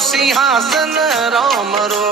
सिंहासन राम रो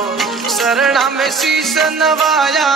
शरणा में शीश नवाया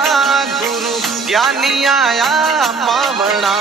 गुरु ज्ञानी आया पावना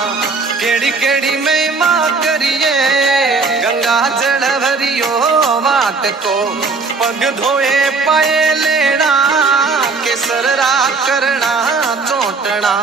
केड़ी केड़ी महिमा करिए गंगा जल भरियो वाट को पग धोए पाए लेना केसरा करना चोटना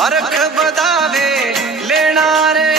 हरख बदावे लेना रे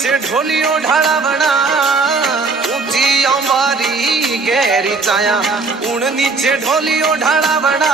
नीचे ढोलियो ढाला बना ऊंची अंबारी गहरी छाया उन नीचे ढोलियो ढाला बना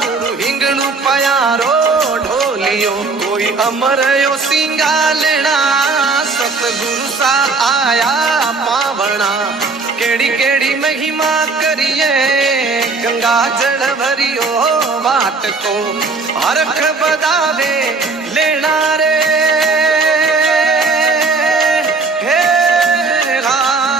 गुरु हिंगणु पयारो ढोलियो कोई अमर यो सिंगा लेना सतगुरु सा आया पावना केड़ी केड़ी महिमा करिए गंगा जल भरियो वाट को हरख बदावे लेना रे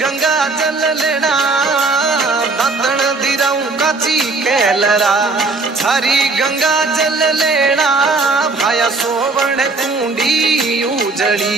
गंगा जल लेना दातन दिराऊ काची कैलरा छारी गंगा जल लेना भाया सोवण कुंडी उजड़ी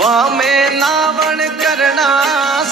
वहाँ में नावण करना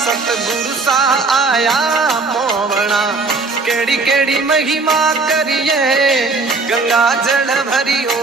सतगुरु सा आया मोवना केड़ी केड़ी महिमा करिए गंगा जल भरियो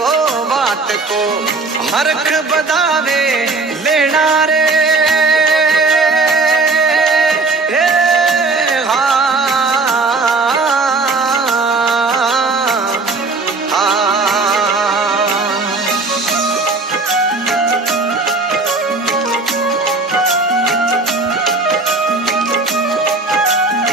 वाट को हरख बदावे लेना रे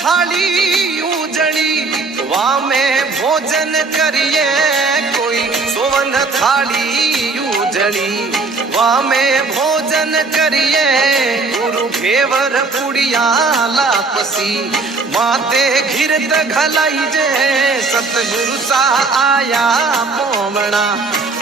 थाली उजड़ी वहाँ में भोजन करिए कोई सोवन थाली उजड़ी वहाँ में भोजन करिए गुरु घेवर पुड़िया लापसी माते घिरत घलाई जे सतगुरु सा आया पोवना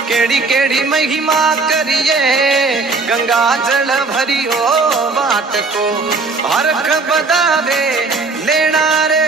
केड़ी केड़ी महिमा करिए गंगा जल भरियो वाट को हरख बदावे लेना रे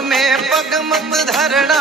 उनमें पग मत धरना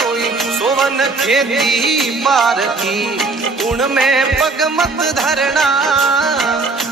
कोई सोवन खेती पार की उनमें पग मत धरना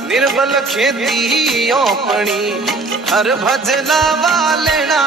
निर्बल खेती ओपणी हर भजना वालेना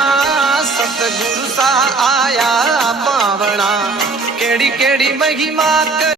सतगुरु सा आया पावना केड़ी केड़ी महिमा कर